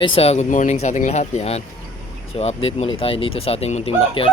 Guys, good morning sa ating lahat. Yan. So, update muli tayo dito sa ating munting backyard.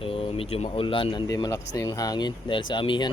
So, medyo maulan, hindi malakas na yung hangin dahil sa amihan.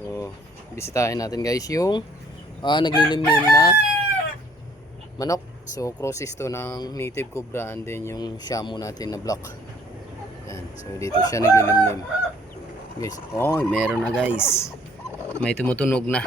So, bisitahin natin guys yung naglilimlim na manok. So, crosses to ng native cobra and then yung shamu natin na black. Yan. So, dito siya naglilimlim. Guys, oh, meron na guys. May tumutunog na.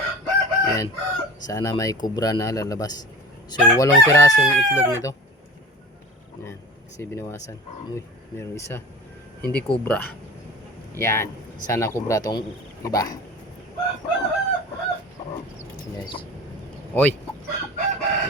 Yan. Sana may cobra na lalabas. So, 8 pirasong itlog nito. Yan. Kasi binawasan. Uy, meron isa. Hindi cobra. Yan. Sana cobra tong iba. Guys. Uy.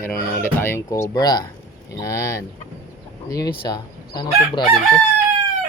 Meron na ulit tayong cobra. Yan. Hindi yung isa. Sana cobra din to.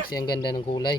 Kasi ang ganda ng kulay.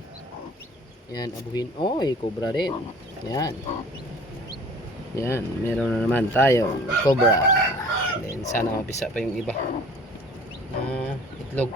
Yan. Abuhin. Uy, cobra din. Yan. Yan. Meron na naman tayong cobra. Then sana mapisa pa yung iba. Itlog.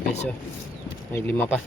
Guys, oh. May 5 pa.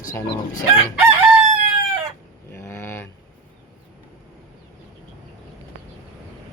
Sana mapisa na.